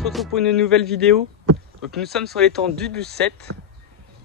se retrouve pour une nouvelle vidéo. Donc nous sommes sur l'étang du 7.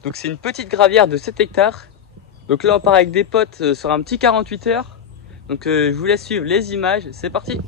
Donc c'est une petite gravière de 7 hectares. Donc là on part avec des potes sur un petit 48 heures. Donc je vous laisse suivre les images, c'est parti.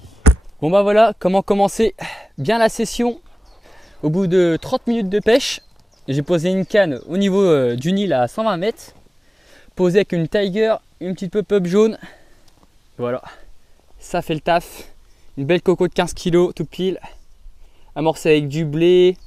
Bon bah voilà comment commencer bien la session. Au bout de 30 minutes de pêche, j'ai posé une canne au niveau du Nil à 120 mètres. Posé avec une Tiger, une petite pop-up jaune. Voilà, ça fait le taf. Une belle coco de 15 kg tout pile. Amorcé avec du blé,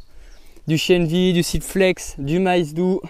du chêne vie, du Silflex, du maïs doux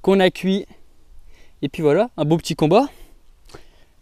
qu'on a cuit. Et puis voilà, un beau petit combat.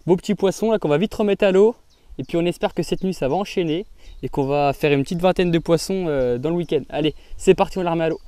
Beau petit poisson là qu'on va vite remettre à l'eau. Et puis on espère que cette nuit ça va enchaîner et qu'on va faire une petite vingtaine de poissons dans le week-end. Allez, c'est parti, on la remet à l'eau.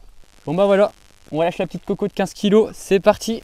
Bon bah voilà, on va lâcher la petite coco de 15 kg, c'est parti.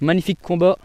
Magnifique combat.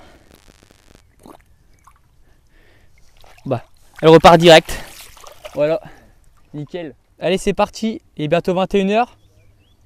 Bah, elle repart direct. Voilà, nickel. Allez, c'est parti. Et bientôt 21 h.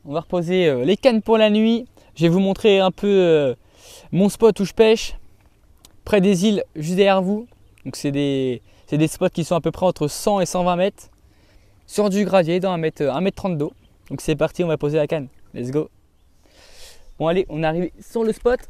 On va reposer les cannes pour la nuit. Je vais vous montrer un peu mon spot où je pêche. Près des îles, juste derrière vous. Donc c'est des spots qui sont à peu près entre 100 et 120 mètres. Sur du gravier, dans 1m30 d'eau. Donc c'est parti, on va poser la canne. Let's go. Bon allez, on est arrivé sur le spot.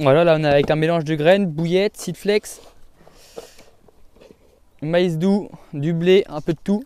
Voilà, là on est avec un mélange de graines, bouillettes, Silflex, maïs doux, du blé, un peu de tout.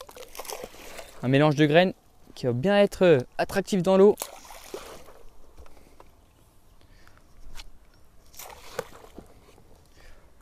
Un mélange de graines qui va bien être attractif dans l'eau.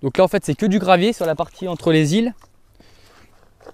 Donc là en fait c'est que du gravier sur la partie entre les îles.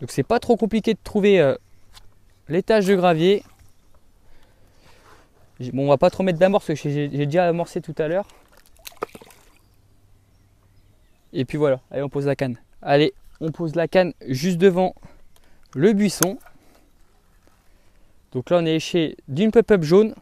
Donc c'est pas trop compliqué de trouver l'étage de gravier. Bon, on va pas trop mettre d'amorce parce que j'ai déjà amorcé tout à l'heure. Et puis voilà, allez on pose la canne. Allez, on pose la canne juste devant le buisson. Donc là on est éché d'une pop-up jaune.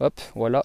Hop, voilà.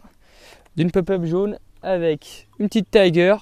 D'une pop-up jaune avec une petite Tiger.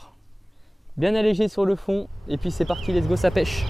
Bien allégée sur le fond. Et puis c'est parti, let's go, ça pêche.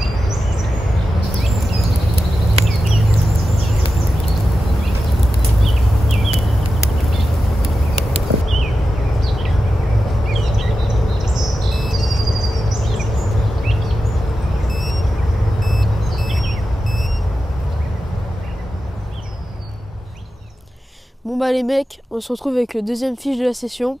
Bon bah les mecs, on se retrouve avec le deuxième fiche de la session,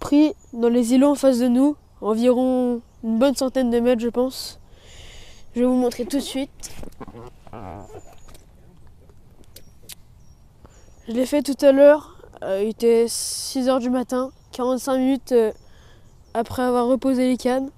pris dans les îlots en face de nous, environ une bonne centaine de mètres je pense. Je vais vous montrer tout de suite. Je l'ai fait tout à l'heure, il était 6 h du matin, 45 minutes après avoir reposé les cannes.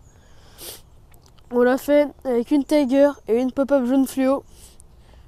On l'a fait avec une Tiger et une pop-up jaune fluo,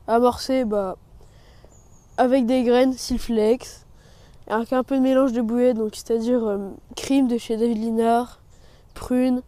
amorcée avec des graines Silflex, avec un peu de mélange de bouillie, donc c'est-à-dire crème de chez David Linard, prune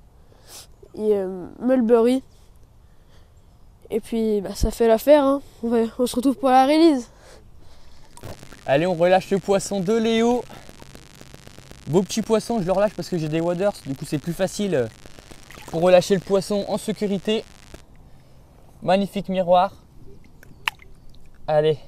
et mulberry. Et puis ça fait l'affaire, hein. On se retrouve pour la release. Allez, on relâche le poisson de Léo. Beau petit poisson, je le relâche parce que j'ai des waders, du coup c'est plus facile pour relâcher le poisson en sécurité. Magnifique miroir. Allez.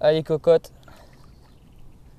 Allez cocotte,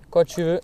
quand tu veux.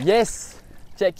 Yes, check.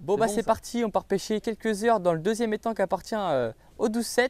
Bon bah c'est parti, on part pêcher quelques heures dans le deuxième étang qui appartient au 12-7.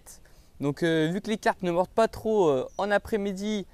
Donc vu que les carpes ne mordent pas trop en après-midi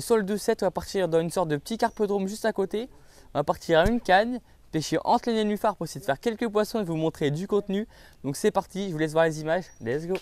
sur le 12-7, on va partir dans une sorte de petit carpodrome juste à côté. On va partir à une canne, pêcher entre les nénuphars pour essayer de faire quelques poissons et vous montrer du contenu. Donc c'est parti, je vous laisse voir les images, let's go.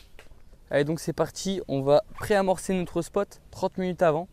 Allez, donc c'est parti, on va pré-amorcer notre spot 30 minutes avant.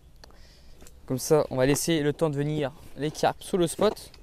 Comme ça, on va laisser le temps de venir les carpes sur le spot.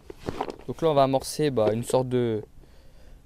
Donc là, on va amorcer une sorte de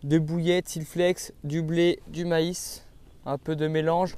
bouillette, Silflex, du blé, du maïs, un peu de mélange.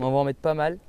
On va en mettre pas mal.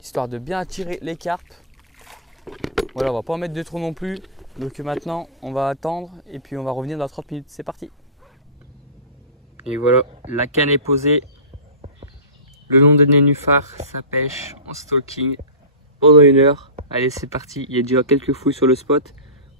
Histoire de bien attirer les carpes. Voilà, on va pas en mettre de trop non plus. Donc maintenant, on va attendre et puis on va revenir dans 30 minutes. C'est parti. Et voilà, la canne est posée. Le long de nénuphar, ça pêche en stalking pendant 1 heure. Allez, c'est parti. Il y a déjà quelques fouilles sur le spot.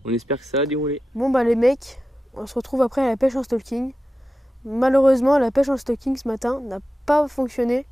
On espère que ça va dérouler. Bon bah les mecs, on se retrouve après à la pêche en stalking. Malheureusement, la pêche en stalking ce matin n'a pas fonctionné.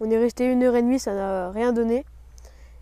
On est resté 1h30, ça n'a rien donné.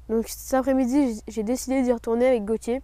Donc cet après-midi, j'ai décidé d'y retourner avec Gauthier.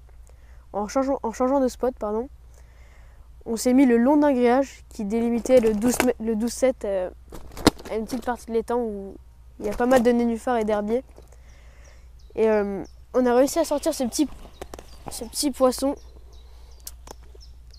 En changeant de spot, pardon. On s'est mis le long d'un grillage qui délimitait le 12-7 à une petite partie de l'étang où il y a pas mal de nénuphars et d'herbiers. Et on a réussi à sortir ce petit poisson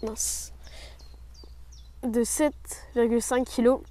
mince, de 7,5 kg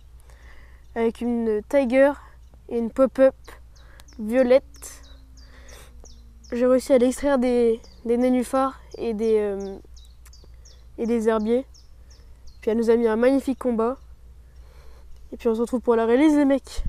avec une tiger et une pop-up violette. J'ai réussi à l'extraire des nénuphars et des herbiers. Puis elle nous a mis un magnifique combat. Et puis on se retrouve pour la release les mecs.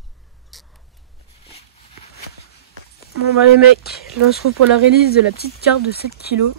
Bon bah les mecs, là on se retrouve pour la release de la petite carpe de 7 kg.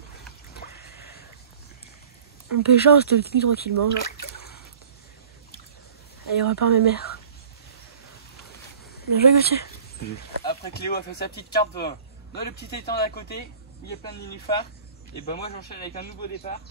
On pêchera, on se le tranquillement. Là. Allez, on repart mes mères. Bien joué Gauthier. Après Cléo a fait sa petite carpe dans le petit étang d'à côté, où il y a plein de nénuphars. Et ben moi j'enchaîne avec un nouveau départ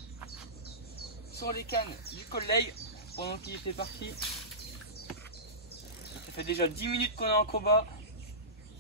sur les cannes du collègue pendant qu'il était parti. Ça fait déjà 10 minutes qu'on est en combat.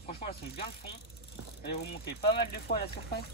Franchement elles sont bien le fond. Elle est remontée pas mal de fois à la surface.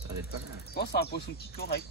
Ça va être pas mal. Je pense que c'est un poisson petit correct.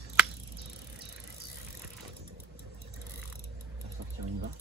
On va sortir une 20.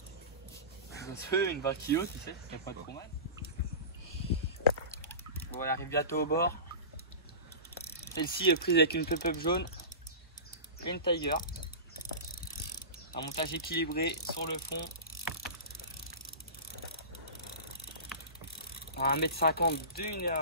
Ça se fait une 20 kg, tu sais, c'est pas trop mal. Bon, elle arrive bientôt au bord. Celle-ci est prise avec une pop-up jaune et une tiger. Un montage équilibré sur le fond. À 1m50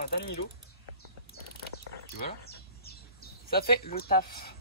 d'un îlot. Et voilà. Ça fait le taf.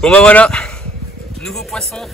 Bon bah voilà. Nouveau poisson.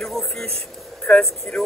Nouveau fiche. 13 kg.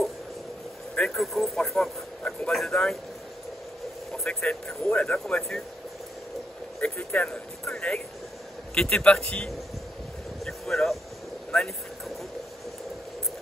Belle coco, franchement, un combat de dingue. On pensait que ça allait être plus gros, elle a bien combattu. Avec les cannes du collègue qui était parti. Du coup voilà, magnifique coco.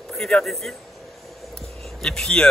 Pris vers des îles. Et puis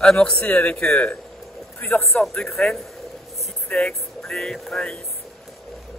amorcé avec plusieurs sortes de graines. Seedflex, blé, maïs.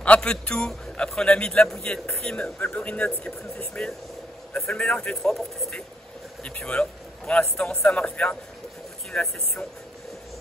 Un peu de tout. Après on a mis de la bouillette, prime, Mulberry Nuts et prime fish meal. On a fait le mélange des trois pour tester. Et puis voilà. Pour l'instant, ça marche bien. On continue la session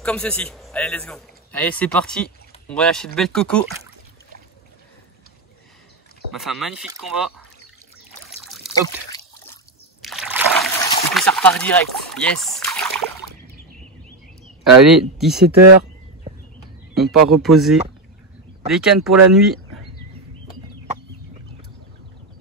comme ceci. Allez, let's go. Allez, c'est parti. On va lâcher de belles cocos. On va faire un magnifique combat. Hop. Et puis ça repart direct. Yes. Allez, 17 h. On part reposer. Les cannes pour la nuit.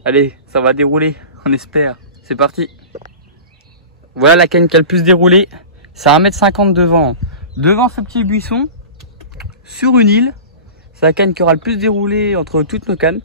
Allez, ça va dérouler. On espère. C'est parti. Voilà la canne qui a le plus déroulé. C'est à 1m50 devant. Devant ce petit buisson, sur une île. C'est la canne qui aura le plus déroulé entre toutes nos cannes.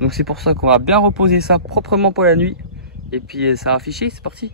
Donc c'est pour ça qu'on va bien reposer ça proprement pour la nuit. Et puis ça va afficher, c'est parti.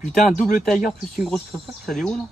Putain, un double tiger plus une grosse pop-up, ça déroule, non?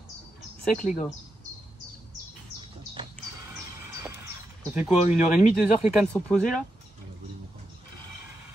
Sec les gars. Ça fait quoi, 1h30, 2 h que les cannes sont posées là?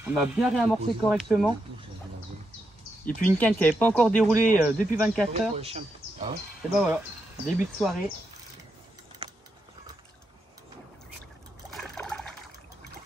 On a bien réamorcé correctement. Et puis une canne qui n'avait pas encore déroulé depuis 24 h. Et ben voilà, début de soirée.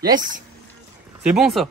Yes! C'est bon ça.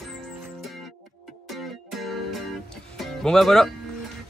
Bon bah voilà,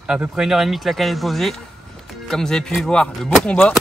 à peu près 1h30 que la canne est posée. Comme vous avez pu voir, le beau combat.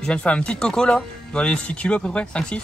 Je viens de faire une petite coco là, dans les 6 kg à peu près, 5-6.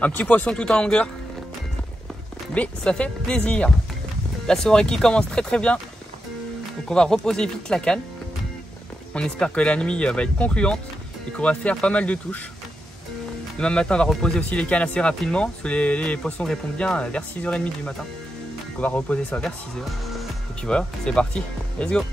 Un petit poisson tout en longueur. Mais ça fait plaisir. La soirée qui commence très très bien. Donc on va reposer vite la canne. On espère que la nuit va être concluante et qu'on va faire pas mal de touches. Demain matin on va reposer aussi les cannes assez rapidement. Parce que les poissons répondent bien vers 6h30 du matin. Donc on va reposer ça vers 6h. Et puis voilà, c'est parti. Let's go.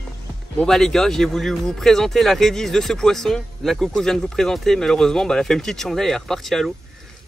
Bon bah les gars, j'ai voulu vous présenter la release de ce poisson. La coco vient de vous présenter, malheureusement elle a fait une petite chandelle et elle est repartie à l'eau.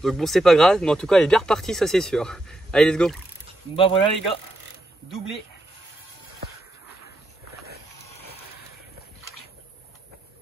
Donc bon, c'est pas grave, mais en tout cas elle est bien repartie, ça c'est sûr. Allez, let's go. Bon bah voilà les gars, doublé.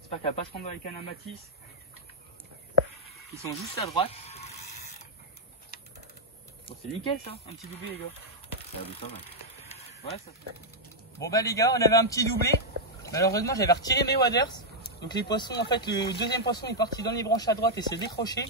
J'espère qu'elle va pas se prendre dans les cannes à Matisse. Qui sont juste à droite. Bon c'est nickel ça, un petit doublé les gars. Ça a du pas mal. Ouais ça fait. Bon bah les gars, on avait un petit doublé. Malheureusement j'avais retiré mes waders. Donc les poissons, en fait le deuxième poisson est parti dans les branches à droite et s'est décroché.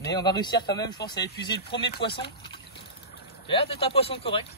Mais on va réussir quand même, je pense, à épuiser le premier poisson. Et là c'est un poisson correct.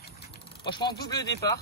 Franchement double départ.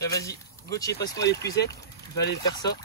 Là vas-y, Gauthier, passe-moi l'épuisette. Je vais aller faire ça,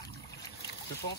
je pense.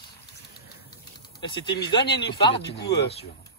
Elle s'était mise dans les nénuphars, du coup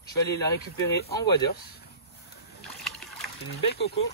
je vais aller la récupérer en waders. C'est une belle coco.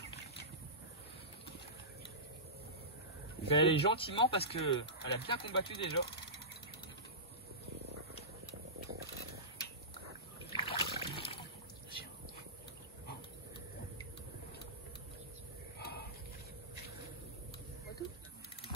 Je vais aller gentiment parce que elle a bien combattu déjà.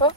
Oh.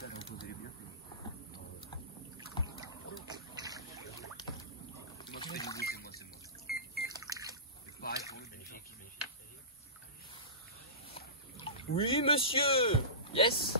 Oui monsieur. Yes.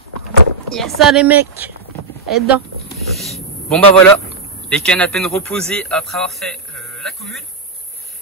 Yes, ça les mecs. Elle est dedans. Bon bah voilà, les cannes à peine reposées après avoir fait la commune.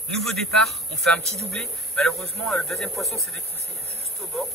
Nouveau départ, on fait un petit doublé. Malheureusement le deuxième poisson s'est décroché juste au bord.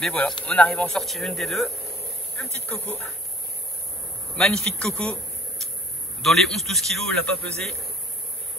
Mais voilà, on arrive à en sortir une des deux. Une petite coco. Magnifique coco. Dans les 11-12 kg, on l'a pas pesé.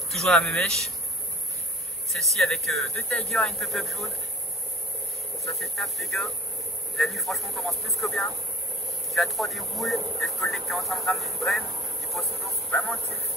Toujours la même mèche. Celle-ci avec deux tigers et une pop-up jaune. Ça fait le taf les gars. La nuit franchement commence plus que bien. J'ai à 3 déroules. Et je peux le qui est en train de ramener une brème. Les poissons d'eau sont vraiment actifs.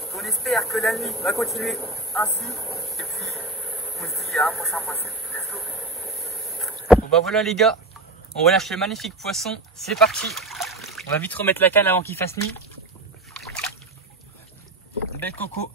Donc on espère que la nuit va continuer ainsi. Et puis on se dit à un prochain poisson. Let's go. Bon bah voilà les gars. On relâche le magnifique poisson. C'est parti. On va vite remettre la canne avant qu'il fasse nuit. Une belle coco.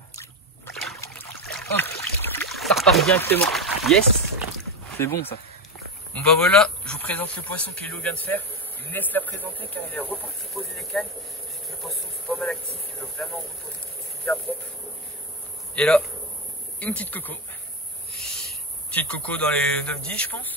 Hop. Ça repart directement. Yes. C'est bon ça. Bon bah voilà, je vous présente le poisson que Léo vient de faire. Il me laisse la présenter car il est reparti poser les cannes. J'ai dit que les poissons sont pas mal actifs, il veut vraiment reposer tout de suite bien propre. Et là, une petite coco. Petite coco dans les 9-10 je pense.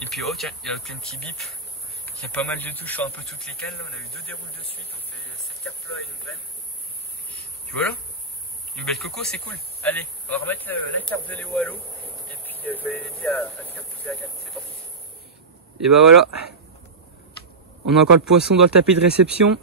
Et puis oh tiens, il y a plein de petits bips. Il y a pas mal de touches sur un peu toutes les cannes. Là, on a eu 2 déroules de suite, on fait 7 carpes plats et une brème. Tu vois là, une belle coco, c'est cool. Allez, on va remettre la carpe de Léo à l'eau. Et puis je vais l'aider à faire pousser la canne. C'est parti. Et bah voilà. On a encore le poisson dans le tapis de réception.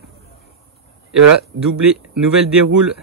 Et voilà, doublé, nouvelle déroule.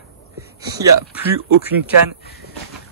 Il n'y a plus aucune canne.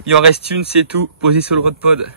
Il en reste une, c'est tout. Posée sur le rod pod.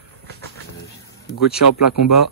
Gauthier en plein combat.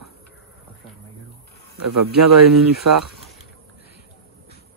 Elle va bien dans les nénuphars.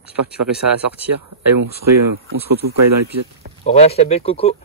J'espère que tu vas réussir à la sortir. Allez, on se retrouve quand elle est dans l'épisode. On relâche la belle coco.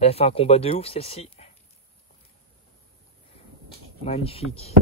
Elle a fait un combat de ouf celle-ci. Magnifique.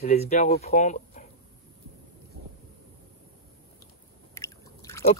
Je laisse bien reprendre. Hop.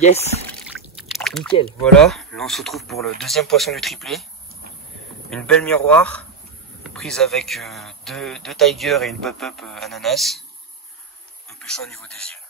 Yes. Nickel. Voilà. Là on se retrouve pour le deuxième poisson du triplé. Une belle miroir. Prise avec deux tigers et une pop-up ananas. Un peu chaud au niveau des yeux.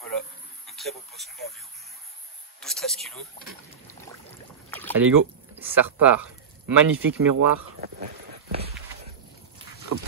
Voilà. Un très beau poisson d'environ 12-13 kg. Allez go. Ça repart. Magnifique miroir. Hop.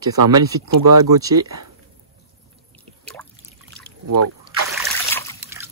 Qui a fait un magnifique combat à Gauthier. Waouh.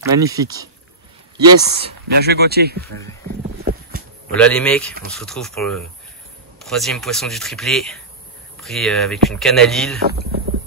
Magnifique. Yes. Bien joué Gauthier. Voilà les mecs, on se retrouve pour le troisième poisson du triplé. Pris avec une canne à l'île,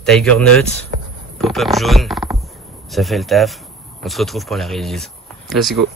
tiger nut, pop-up jaune. Ça fait le taf. On se retrouve pour la release. Let's go.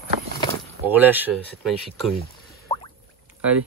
On relâche cette magnifique commune. Allez.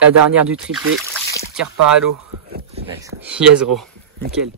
La dernière du triplé. Qui repart à l'eau. Nice. Yes gros. Nickel.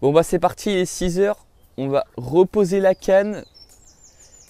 Bon bah c'est parti, il est 6 h. On va reposer la canne.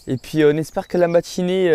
Et puis on espère que la matinée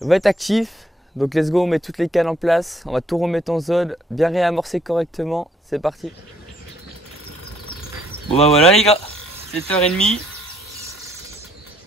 va être active. Donc let's go, on met toutes les cannes en place. On va tout remettre en zone, bien réamorcer correctement. C'est parti. Bon bah voilà les gars, 7h30.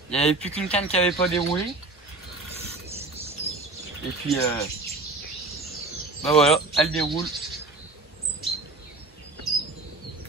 Il n'y avait plus qu'une canne qui n'avait pas déroulé. Et puis bah voilà, elle déroule.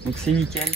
Donc c'est nickel.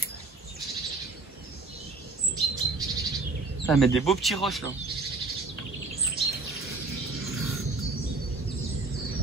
Ça va mettre des beaux petits roches là.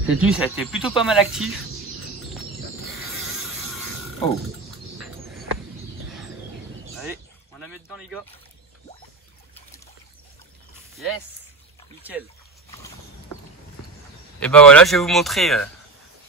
Cette nuit ça a été plutôt pas mal actif. Oh. Allez, on la met dedans les gars. Yes, nickel. Et ben voilà, je vais vous montrer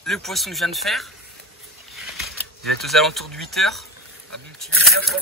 le poisson que je viens de faire. Il va être aux alentours de 8 heures. Un bon petit 8 heures, quoi.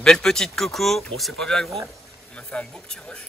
Belle petite coco. Bon, c'est pas bien gros. On a fait un beau petit rush.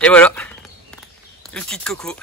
Et voilà. Une petite coco.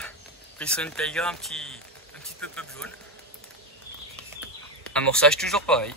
Pris sur une tiger, un petit pop-up jaune. Amorçage toujours pareil.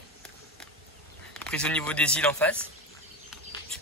Prise au niveau des îles en face.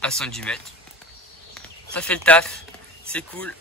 À 110 mètres. Ça fait le taf. C'est cool.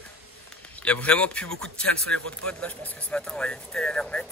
Il n'y a vraiment plus beaucoup de cannes sur les road pods. Là, je pense que ce matin, on va vite aller les remettre.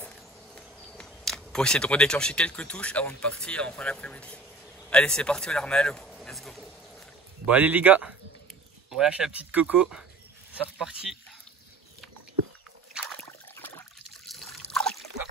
Pour essayer de redéclencher quelques touches avant de partir en fin d'après-midi. Allez, c'est parti, on la remet à l'eau. Let's go. Bon, allez les gars. On relâche la petite coco. C'est reparti. Hop.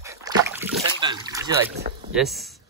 Direct. Yes.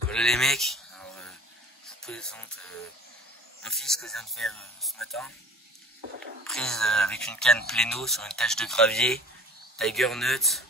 Voilà les mecs. Alors, je vous présente un fiche que je viens de faire ce matin. Prise avec une canne pléno sur une tache de gravier, Tiger Nut,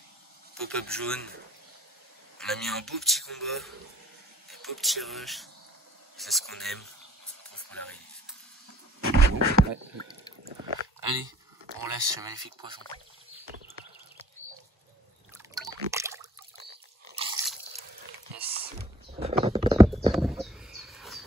pop-up jaune. On a mis un beau petit combat, un beau petit rush. C'est ce qu'on aime. On se retrouve pour la release. Allez, on lâche ce magnifique poisson. Yes.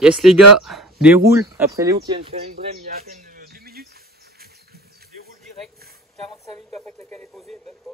Yes les gars, déroule. Après Léo qui vient de faire une brème il y a à peine 2 minutes. Déroule direct. 45 minutes après que la canne est posée, même pas.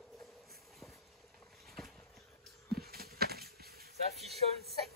Ça fichonne sec.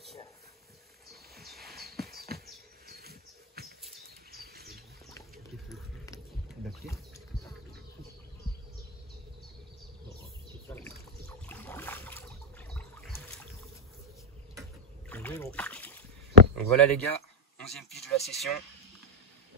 Donc voilà les gars, 11e pige de la session.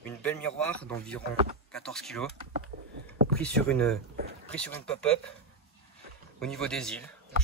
Une belle miroir d'environ 14 kg. Pris sur une pop-up au niveau des îles. On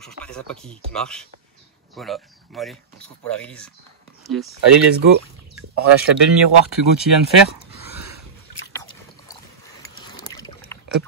change pas des appâts qui marchent. Voilà, bon allez, on se retrouve pour la release. Yes. Allez, let's go. On relâche la belle miroir que Gauthier vient de faire. Hop.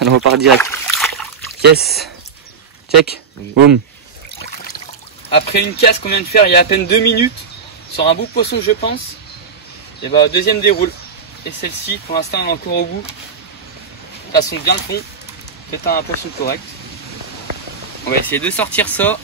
On repart direct. Yes. Check. Boum. Après une casse qu'on vient de faire il y a à peine 2 minutes, sur un beau poisson je pense, et bah deuxième déroule. Et celle-ci pour l'instant elle est encore au bout. Elles sont bien le fond. C'est un poisson correct. On va essayer de sortir ça.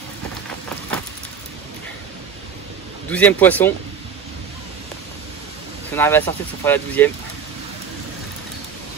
12e poisson. Si on arrive à sortir, ça fera la 12e.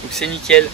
Donc c'est nickel.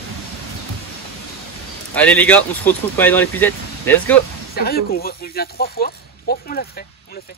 Allez les gars, on se retrouve pour aller dans l'épuisette. Let's go. Sérieux qu'on vient 3 fois. 3 fois on l'a fait. On l'a fait.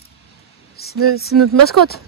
C'est notre mascotte.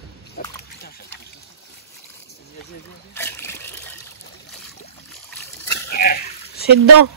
C'est dedans.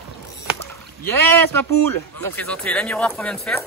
Yes ma poule. On va vous présenter la miroir qu'on vient de faire.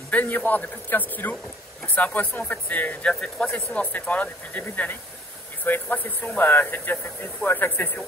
Une belle miroir de plus de 15 kg. Donc c'est un poisson en fait, j'ai déjà fait 3 sessions dans cet étang là depuis le début de l'année. Il faut les 3 sessions, j'ai déjà fait une fois à chaque session.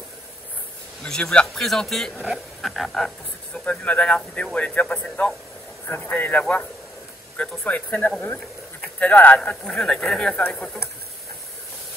Donc je vais vous la représenter. Pour ceux qui n'ont pas vu ma dernière vidéo, elle est déjà passée dedans. Je vous invite à aller la voir. Donc attention, elle est très nerveuse. Depuis tout à l'heure, elle arrête pas de bouger, on a galéré à faire les photos.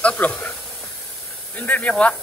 Hop là. Une belle miroir.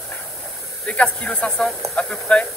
De 15 kg 500 à peu près.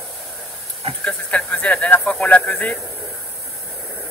En tout cas, c'est ce qu'elle pesait la dernière fois qu'on l'a pesée.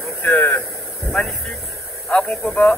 Donc magnifique. Un bon combat.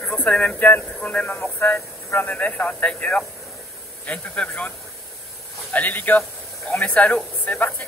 Toujours sur les mêmes cannes, toujours le même amorçage, toujours la même mèche, un Tiger. Il y a une pop-up jaune. Allez les gars, on remet ça à l'eau, c'est parti.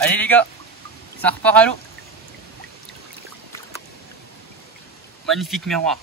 Allez les gars, ça repart à l'eau. Magnifique miroir.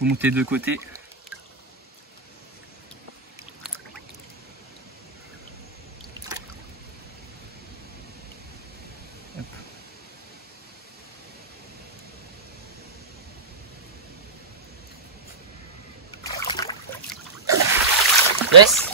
Vous montez de côté. Hop. Yes.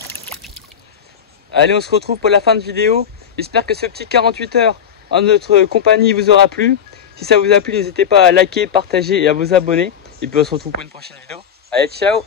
Allez, on se retrouve pour la fin de vidéo. J'espère que ce petit 48 heures en notre compagnie vous aura plu. Si ça vous a plu, n'hésitez pas à liker, partager et à vous abonner. Et puis on se retrouve pour une prochaine vidéo. Allez, ciao!